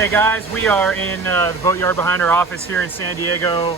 Hey guys, we are in the boatyard behind our office here in San Diego.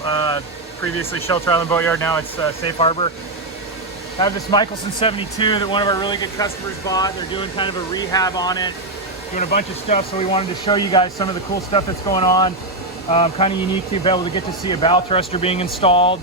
Previously Shelter Island Boatyard, now it's Safe Harbor. I have this Mikelson 72 that one of our really good customers bought. They're doing kind of a rehab on it, doing a bunch of stuff, so we wanted to show you guys some of the cool stuff that's going on. Kind of unique to be able to get to see a bow thruster being installed.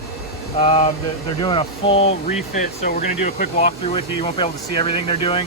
They're doing a full refit, so we're going to do a quick walkthrough with you. You won't be able to see everything they're doing,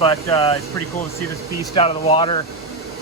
but it's pretty cool to see this beast out of the water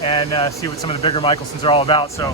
and see what some of the bigger Mikelsons are all about. So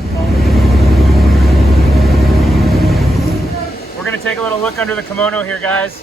we're going to take a little look under the kimono here, guys.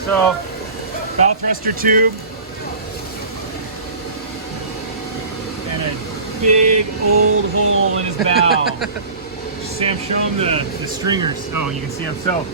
So bow thruster tube and a big old hole in his bow. Sam, show him the stringers. Oh, you can see them. So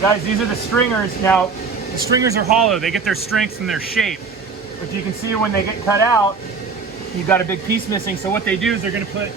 guys, these are the stringers. Now the stringers are hollow. They get their strength from their shape, but you can see when they get cut out, you've got a big piece missing. So what they do is they're going to put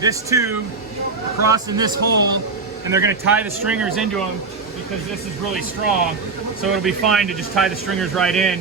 this tube across in this hole, and they're going to tie the stringers into them because this is really strong. So it'll be fine to just tie the stringers right in.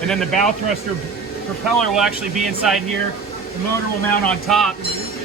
And then the bow thruster propeller will actually be inside here. The motor will mount on top,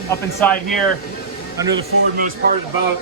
up inside here, under the forwardmost part of the boat.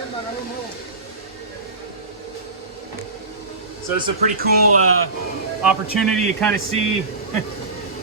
So this is a pretty cool opportunity to kind of see,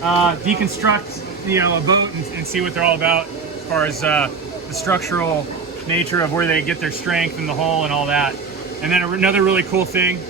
deconstruct a boat and see what they're all about as far as the structural nature of where they get their strength in the hull and all that. And then another really cool thing,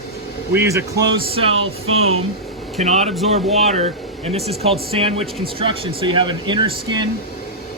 we use a closed cell foam, cannot absorb water, and this is called sandwich construction. So you have an inner skin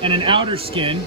and an outer skin,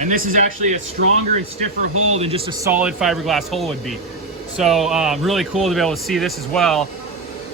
and this is actually a stronger and stiffer hull than just a solid fiberglass hull would be. So really cool to be able to see this as well.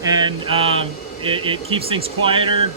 And it keeps things quieter.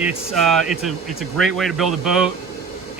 It's a great way to build a boat,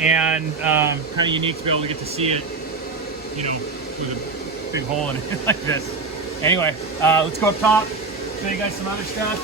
and kind of unique to be able to get to see it, with a big hole in it like this. Anyway, let's go up top, show you guys some other stuff.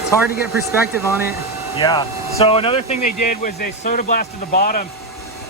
It's hard to get perspective on it. Yeah. So another thing they did was they soda blasted the bottom.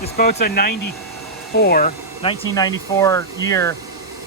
This boat's a 1994 year.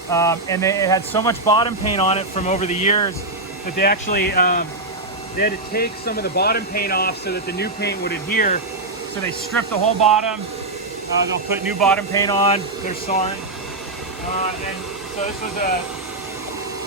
And it had so much bottom paint on it from over the years that they actually they had to take some of the bottom paint off so that the new paint would adhere. So they stripped the whole bottom. They'll put new bottom paint on. They're sawing. And so this was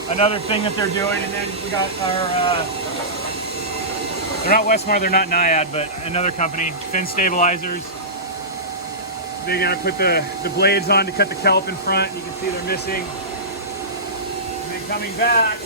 another thing that they're doing. And then we got our, they're not Westmar, they're not Naiad, but another company, fin stabilizers. They gotta put the blades on to cut the kelp in front. You can see they're missing. And then coming back,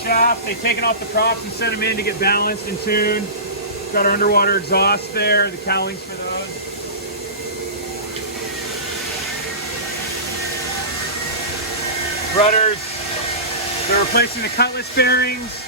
shaft, they've taken off the props and set them in to get balanced and tuned. Got our underwater exhaust there, the cowlings for those. Rudders, they're replacing the cutlass bearings.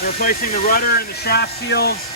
They're replacing the rudder and the shaft seals.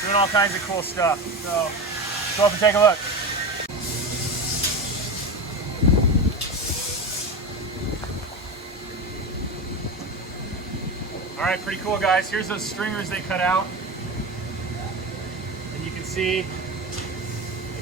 Doing all kinds of cool stuff. So go up and take a look. All right, pretty cool, guys. Here's those stringers they cut out. And you can see,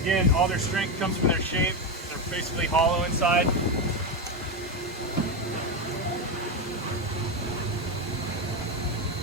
again, all their strength comes from their shape. They're basically hollow inside.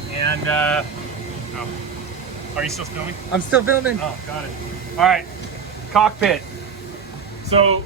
And, oh. Are you still filming? I'm still filming. Oh, got it. All right, Cockpit. So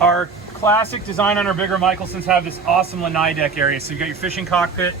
our classic design on our bigger Mikelsons have this awesome lanai deck area. So you got your fishing cockpit.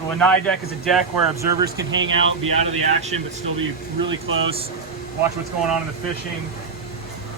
The lanai deck is a deck where observers can hang out, be out of the action, but still be really close, watch what's going on in the fishing.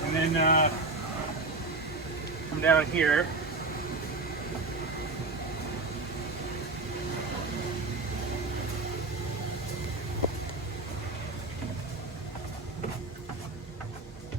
And then come down here.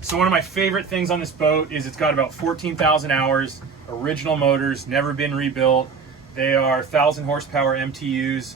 So one of my favorite things on this boat is it's got about 14,000 hours, original motors, never been rebuilt. They are 1,000 horsepower MTUs.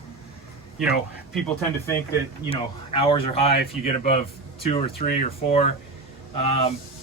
People tend to think that, hours are high if you get above 2 or 3 or 4.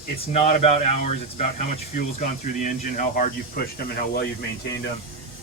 It's not about hours, it's about how much fuel's gone through the engine, how hard you've pushed them, and how well you've maintained them.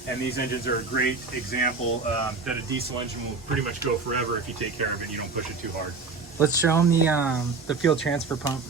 And these engines are a great example that a diesel engine will pretty much go forever if you take care of it, you don't push it too hard. Let's show them the fuel transfer pump.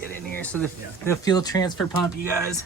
Get in here. here. So the fuel transfer pump, you guys.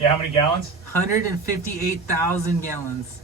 Yeah, how many gallons? 158,000 gallons.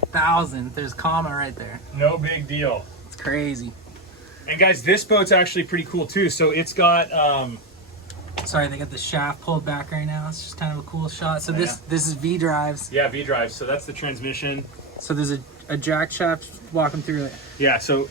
1,000. There's a comma right there. No big deal. It's crazy. And guys, this boat's actually pretty cool too. So it's got Sorry, they got the shaft pulled back right now. It's just kind of a cool shot. So this is V drives. yeah, V drive. So that's the transmission. So there's a jack shaft walking through it. Yeah, so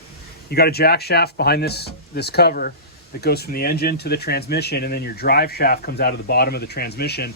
you got a jack shaft behind this cover that goes from the engine to the transmission, and then your drive shaft comes out of the bottom of the transmission,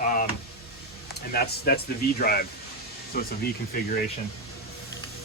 and that's the V drive. So it's a V configuration.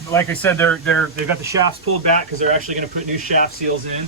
Like I said, they've got the shafts pulled back because they're actually going to put new shaft seals in.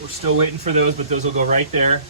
We're still waiting for those, but those will go right there.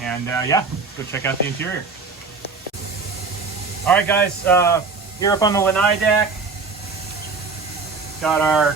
And yeah, go check out the interior. All right, guys, here up on the lanai deck, got our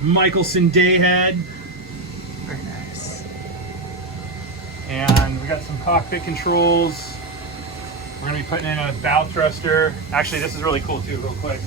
Mikelson dayhead. Very nice. And we got some cockpit controls. We're gonna be putting in a bow thruster. Actually, this is really cool too, real quick.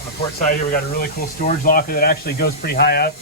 On the port side here, we got a really cool storage locker that actually goes pretty high up.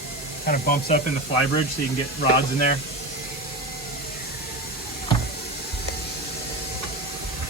Kind of bumps up in the flybridge so you can get rods in there.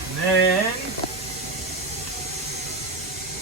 And then,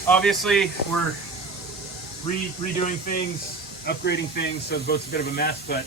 obviously, we're redoing things, upgrading things, so the boat's a bit of a mess, but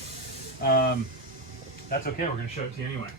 that's okay. We're going to show it to you anyway.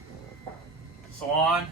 Salon.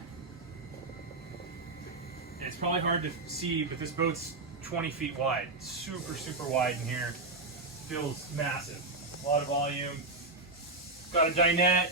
It's probably hard to see, but this boat's 20 feet wide. Super, super wide in here. Feels massive. A lot of volume. Got a dinette.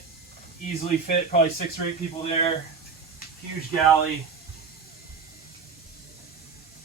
Easily fit probably 6 or 8 people there. Huge galley.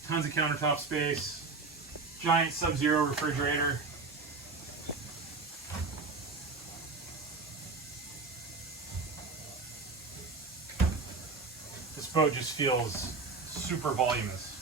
Tons of countertop space. Giant Sub-Zero refrigerator. This boat just feels super voluminous,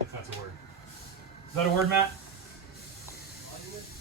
if that's a word. Is that a word, Matt?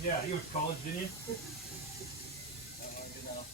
Yeah, you went to college, didn't you?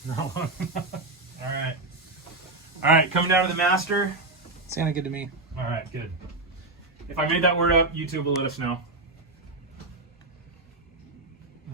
No. All right. All right, coming down to the master. Sounded good to me. All right, good. If I made that word up, YouTube will let us know.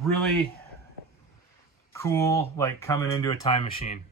Really cool, like coming into a time machine.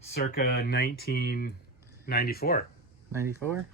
Circa 1994. 94?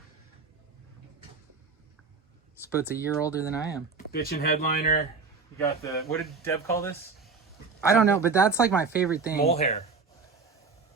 This boat's a year older than I am. Bitchin' headliner. You got the, what did Deb call this? I don't know, but that's like my favorite thing. Mole hair.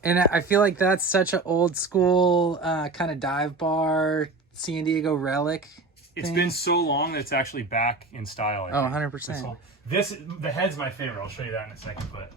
And I feel like that's such an old school kind of dive bar, San Diego relic. It's thing. been so long that it's actually back in style. Oh, 100%. The head's my favorite. I'll show you that in a second. But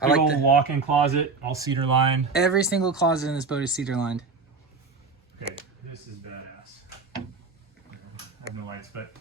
I big like old walk-in closet, all cedar lined. Every single closet in this boat is cedar lined. Okay, this is badass. I have no lights, but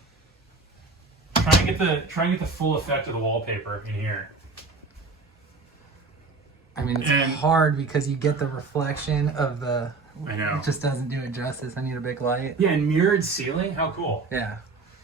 try and get the full effect of the wallpaper in here. I mean, it's hard because you get the reflection of the. I know. It just doesn't do it justice. I need a big light. Yeah, and mirrored ceiling. How cool. Yeah.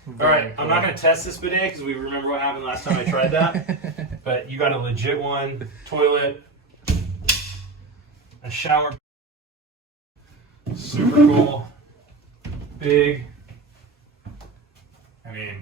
All right, I'm not going to test this bidet because we remember what happened last time I tried that. But you got a legit one, toilet, a shower. Super cool. Big. I mean,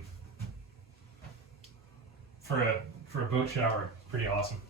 for a boat shower, pretty awesome.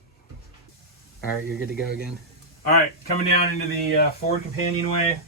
All right, you're good to go again. All right, coming down into the forward companionway.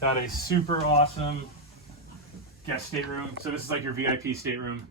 Got a super awesome guest stateroom. So this is like your VIP stateroom.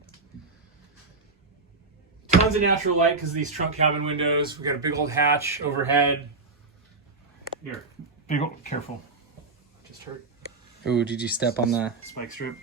Tons of natural light because of these trunk cabin windows. We got a big old hatch overhead. Here, big old, careful. Just hurt. Ooh, did you step on the Spike strip.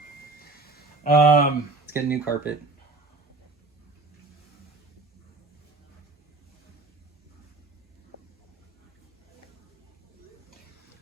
Let's get a new carpet.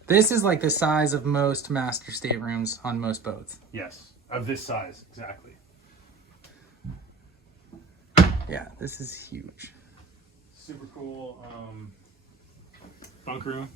This is like the size of most master staterooms on most boats. Yes, of this size, exactly. Yeah, this is huge. Super cool bunk room.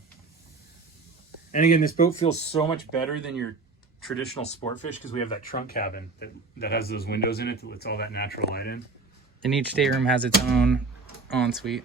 And again, this boat feels so much better than your traditional sport fish because we have that trunk cabin that has those windows in it that lets all that natural light in. And each stateroom has its own ensuite.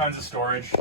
tons of storage.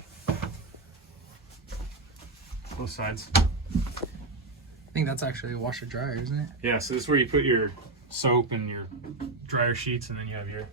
Both sides. I think that's actually a washer dryer, isn't it? Yeah, so this is where you put your soap and your dryer sheets, and then you have your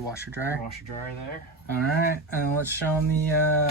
washer dryer. washer dryer there. All right, and let's show them the.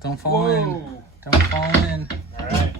Don't fall in. Don't fall in. All right.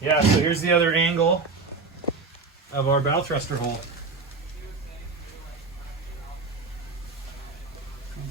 Yeah, so here's the other angle of our bow thruster hole.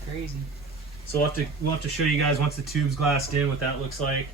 Crazy. So we'll have to show you guys once the tube's glassed in what that looks like.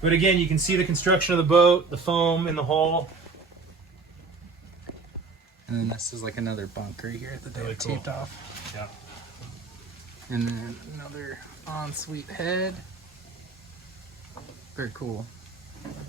But again, you can see the construction of the boat, the foam in the hull. And then this is like another bunk right here that they Really have cool. taped off. Yeah. And then another ensuite head. Very cool.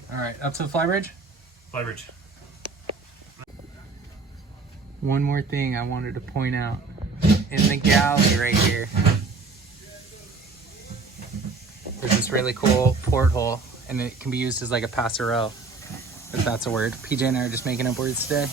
All right, up to the flybridge. Flybridge. One more thing I wanted to point out. In the galley right here, there's this really cool porthole, and it can be used as like a passerelle, if that's a word. PJ and I are just making up words today.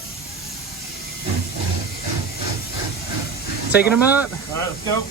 Taking them up. All right, let's go.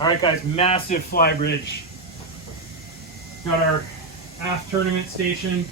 All right, guys, massive flybridge. Got our aft tournament station.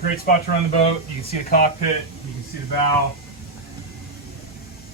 Great spot to run the boat. You can see the cockpit. You can see the bow.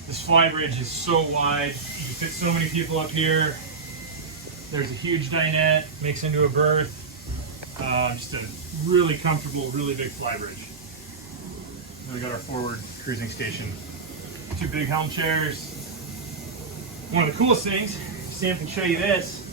This flybridge is so wide. You can fit so many people up here. There's a huge dinette, makes into a berth. Just a really comfortable, really big flybridge. Then we got our forward cruising station. 2 big helm chairs. One of the coolest things, Sam can show you this.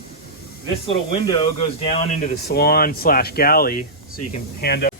This little window goes down into the salon / galley, so you can hand up.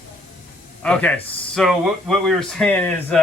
Okay, so what we were saying is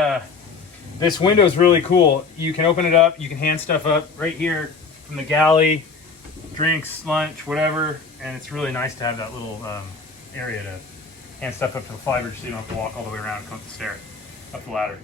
this window is really cool. You can open it up, you can hand stuff up right here from the galley, drinks, lunch, whatever, and it's really nice to have that little area to hand stuff up to the flybridge so you don't have to walk all the way around and come up the stair, up the ladder.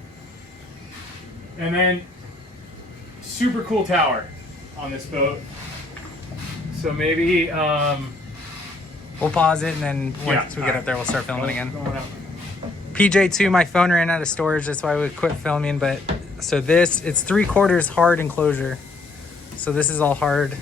And then, super cool tower on this boat. So maybe We'll pause it, and then once we get right. up there, we'll start filming again. Going up. PJ too, my phone ran out of storage, that's why we quit filming. But so it's 3/4 hard enclosure. So this is all hard,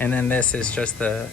and then this is just the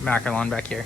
macaroni back here.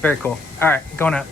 Very cool. All right, going up.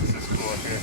This is cool up here.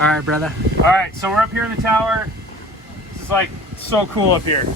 All right, brother. All right, so we're up here in the tower. This is like so cool up here.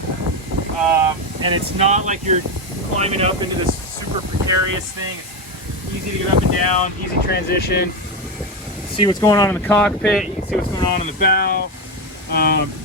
And it's not like you're climbing up into this super precarious thing. It's easy to get up and down, easy transition. See what's going on in the cockpit. You can see what's going on in the bow.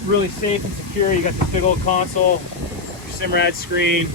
Really safe and secure. You got this big old console, your Simrad screen.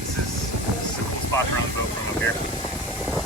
This is a cool spot to run the boat from up here.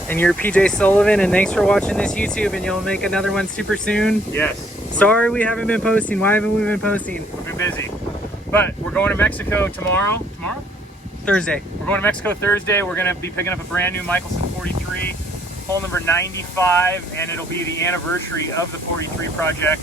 And you're PJ Sullivan, and thanks for watching this YouTube, and you'll make another one super soon. Yes. Sorry we haven't been posting. Why haven't we been posting? We've been busy. But we're going to Mexico tomorrow. Tomorrow? Thursday. We're going to Mexico Thursday. We're going to be picking up a brand new Mikelson 43, hull number 95, and it'll be the anniversary of the 43 project.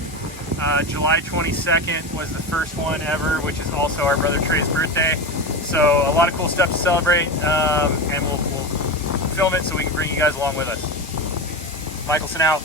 July 22nd was the first one ever, which is also our brother Trey's birthday. So a lot of cool stuff to celebrate, and we'll film it so we can bring you guys along with us. Mikelson out.